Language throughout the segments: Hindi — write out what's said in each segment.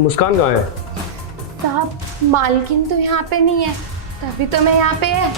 मुस्कान कहाँ है? साहब मालकिन तो यहाँ पे नहीं है, तभी तो मैं यहाँ पे है।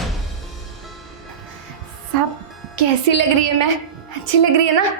साहब कैसी लग रही है मैं? अच्छी लग रही है ना?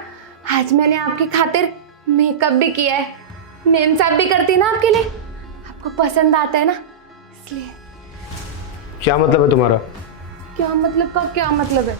आज मैंने आपकी खातिर मेकअप भी किया है, नेम साहब भी करती ना आपके लिए। आपको पसंद आता है ना, इसलिए। क्या मतलब है तुम्हारा? क्या मतलब का क्या मतलब है?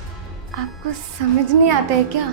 आपको समझ नहीं आता है क्या?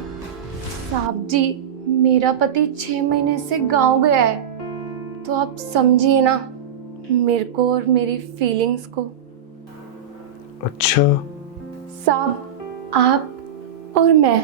साहब जी, मेरा पति 6 महीने से गांव गया है, तो आप समझिए ना मेरे को और मेरी फीलिंग्स को। अच्छा। साहब आप और मैं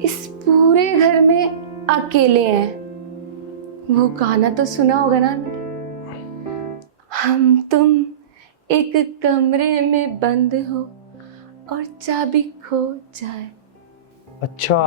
इस पूरे घर में अकेले हैं। वो गाना तो सुना होगा ना, हम तुम एक कमरे में बंद हो और चाबी खो जाए। अच्छा,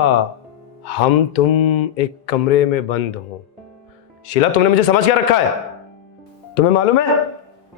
हम तुम एक कमरे में बंद हो। शीला, तुमने मुझे समझ क्या रखा है? तुम्हें मालूम है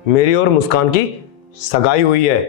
मेरी और मुस्कान की सगाई हुई है।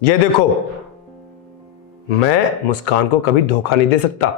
ये देखो, मैं मुस्कान को कभी धोखा नहीं दे सकता,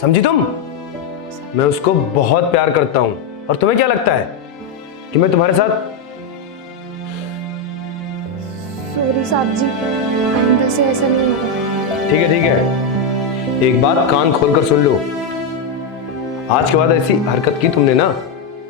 समझी तुम? मैं उसको बहुत प्यार करता हूं। और तुम्हें क्या लगता है कि मैं तुम्हारे साथ? सॉरी साहब जी, आइंदा से ऐसा नहीं होगा। ठीक है ठीक है, एक बात कान खोलकर सुन लो। आज के बाद ऐसी हरकत की तुमने ना,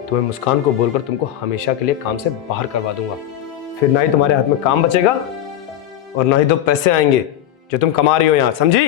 तो मैं मुस्कान को बोलकर तुमको हमेशा के लिए काम से बाहर करवा दूंगा। फिर ना ही तुम्हारे हाथ में काम बचेगा और ना ही 2 पैसे आएंगे जो तुम कमा रही हो यहाँ, समझी?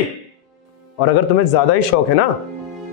और अगर तुम्हें ज्यादा ही शौक है ना,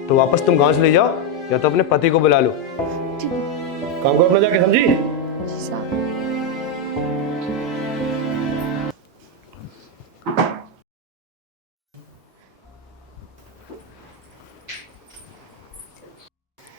तो वापस तुम गांव चले जाओ या तो अपने पति को बुला लो। ठीक है। काम करो अपना जाके, समझी? जी साहब।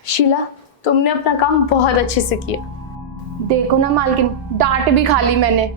शीला, तुमने अपना काम बहुत अच्छे से किया। देखो ना मालकिन, डांट भी खा ली मैंने।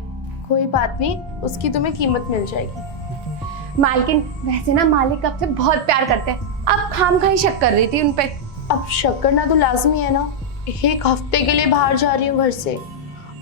कोई बात नहीं, उसकी तुम्हें कीमत मिल जाएगी। मालकिन, वैसे ना मालिक आपसे बहुत प्यार करते हैं, आप खामखाई शक कर रही थी उन पे। अब शक करना तो लाजमी है ना, 1 हफ्ते के लिए बाहर जा रही हूँ घर से,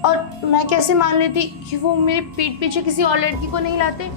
और मैं कैसे मान लेती कि वो मेरे पीठ पीछे किसी और लड़की को नहीं लाते।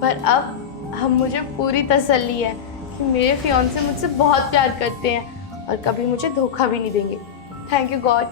पर अब मुझे पूरी तसल्ली है कि मेरे फियांसे मुझसे बहुत प्यार करते हैं और कभी मुझे धोखा भी नहीं देंगे। Thank you God.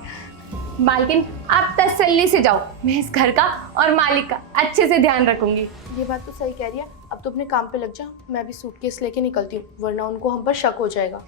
मालकिन, आप तसल्ली से जाओ, मैं इस घर का और मालिक का अच्छे से ध्यान रखूंगी। ये बात तो सही कह रही है। अब तो अपने काम पे लग जा, मैं भी सूटकेस लेके निकलती हूँ, वरना उनको हम पर शक हो जाएगा।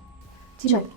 जी मालिक।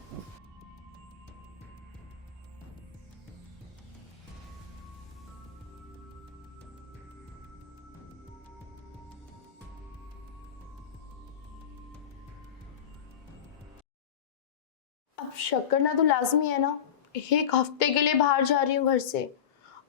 अब शक करना तो लाजमी है ना, 1 हफ्ते के लिए बाहर जा रही हूँ घर से,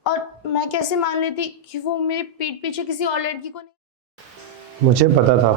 और मैं कैसे मान लेती कि वो मेरे पीठ पीछे किसी और लड़की को नहीं। मुझे पता था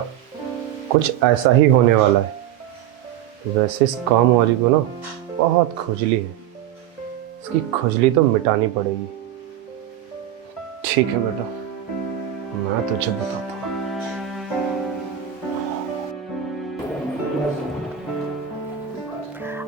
कुछ ऐसा ही होने वाला है। वैसे इस काम वाली को ना बहुत खुजली है, इसकी खुजली तो मिटानी पड़ेगी। ठीक है बेटा, मैं तुझे बताता हूँ।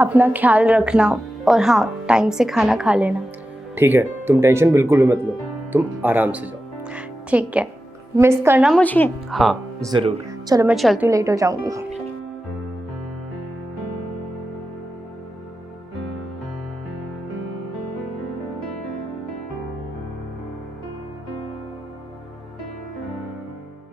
अपना ख्याल रखना, और हाँ, टाइम से खाना खा लेना। ठीक है, तुम टेंशन बिल्कुल भी मत लो, तुम आराम से जाओ। ठीक है, मिस करना मुझे। हाँ जरूर। चलो मैं चलती हूँ, लेट हो जाऊंगी।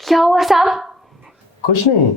क्या हुआ साहब? कुछ नहीं।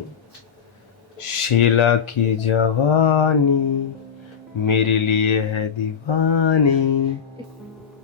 शीला की जवानी मेरे लिए है दीवानी।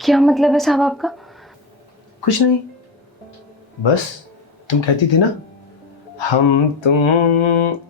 क्या मतलब है साहब आपका? कुछ नहीं, बस तुम कहती थी ना, हम तुम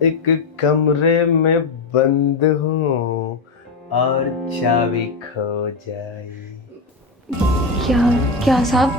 एक कमरे में बंद हो और चाबी खो जाए। क्या क्या साहब?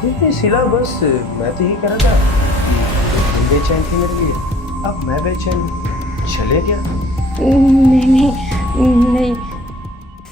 कुछ नहीं शीला, बस मैं तो यही कह रहा था, तुम बेचैन थी मेरे लिए, अब मैं बेचैन हूं। चले क्या? नहीं नहीं नहीं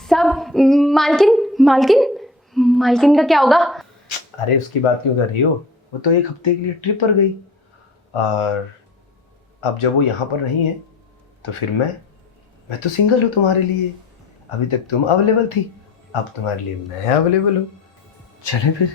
साहब। मालकिन मालकिन मालकिन का क्या होगा? अरे उसकी बात क्यों कर रही हो? वो तो 1 हफ्ते के लिए ट्रिप पर गई, और अब जब वो यहाँ पर नहीं है तो फिर मैं तो सिंगल हूँ तुम्हारे लिए। अभी तक तुम अवेलेबल थी, अब तुम्हारे लिए मैं अवेलेबल हूँ। चले फिर।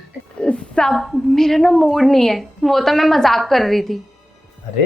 सब मेरा ना मूड नहीं है, वो तो मैं मजाक कर रही थी। अरे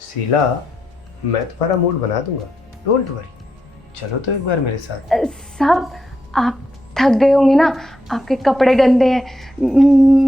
शीला, मैं तुम्हारा मूड बना दूंगा, डोंट वरी। चलो तो एक बार मेरे साथ। सब आप थक गए होंगे ना, आपके कपड़े गंदे हैं,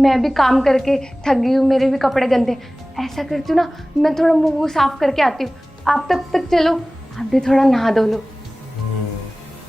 मैं भी काम करके थक गई हूँ, मेरे भी कपड़े गंदे हैं। ऐसा करती हूँ ना, मैं थोड़ा मुंह वूह साफ करके आती हूँ, आप तब तक चलो, आप भी थोड़ा नहा धो लो।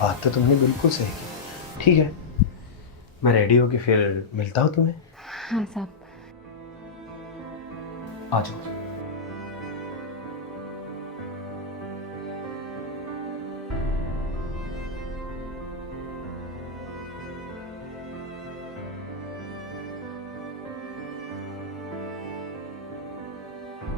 बात तो तुमने बिल्कुल सही की। ठीक है, मैं रेडी होके फिर मिलता हूँ तुम्हें। हाँ साहब। आ जाओ।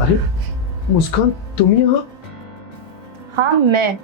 अरे मुस्कान, तुम यहाँ? हाँ मैं।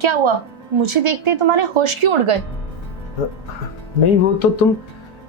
क्या हुआ, मुझे देखते ही तुम्हारे होश क्यों उड़ गए? नहीं, वो तो तुम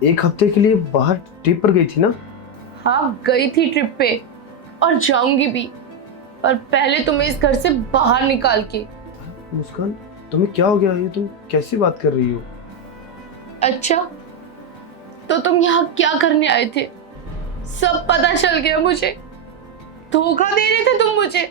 एक हफ्ते के लिए बाहर ट्रिप पर गई थी ना? हाँ गई थी ट्रिप पे, और जाऊंगी भी, पर पहले तुम्हें इस घर से बाहर निकाल के। मुस्कान, तुम्हें क्या हो गया? ये तुम कैसी बात कर रही हो? अच्छा, तो तुम यहाँ क्या करने आए थे? सब पता चल गया मुझे। धोखा दे रहे थे तुम मुझे।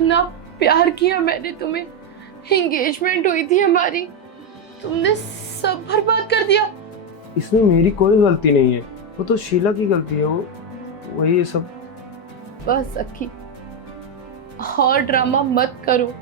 ना प्यार किया मैंने तुम्हें, एंगेजमेंट हुई थी हमारी, तुमने सब बर्बाद कर दिया। इसमें मेरी कोई गलती नहीं है, वो तो शीला की गलती है। वो वही ये सब। बस अक्की, और ड्रामा मत करो।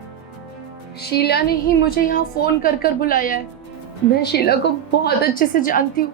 शीला ने ही मुझे यहाँ फोन कर कर बुलाया है। मैं शीला को बहुत अच्छे से जानती हूँ,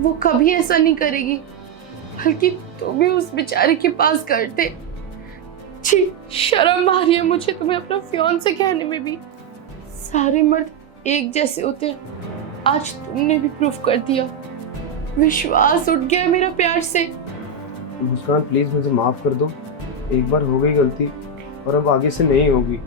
वो कभी ऐसा नहीं करेगी, बल्कि तुम भी उस बेचारे के पास करते। छी, शर्म आ रही है मुझे तुम्हें अपना फियांसे कहने में भी। सारे मर्द एक जैसे होते हैं, आज तुमने भी प्रूफ कर दिया। विश्वास उठ गया है मेरा प्यार से। मुस्कान प्लीज मुझे माफ कर दो, एक बार हो गई गलती और अब आगे से नहीं होगी।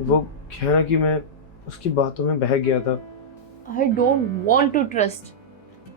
वो कहना कि मैं उसकी बातों में बह गया था। I don't want to trust.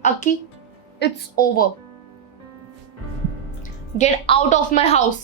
Aki, it's over. Get out of my house.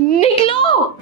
निकलो,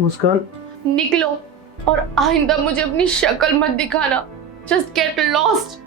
मुस्कान, निकलो, और आइंदा मुझे अपनी शक्ल मत दिखाना। Just get lost.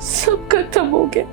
सब खत्म हो गया।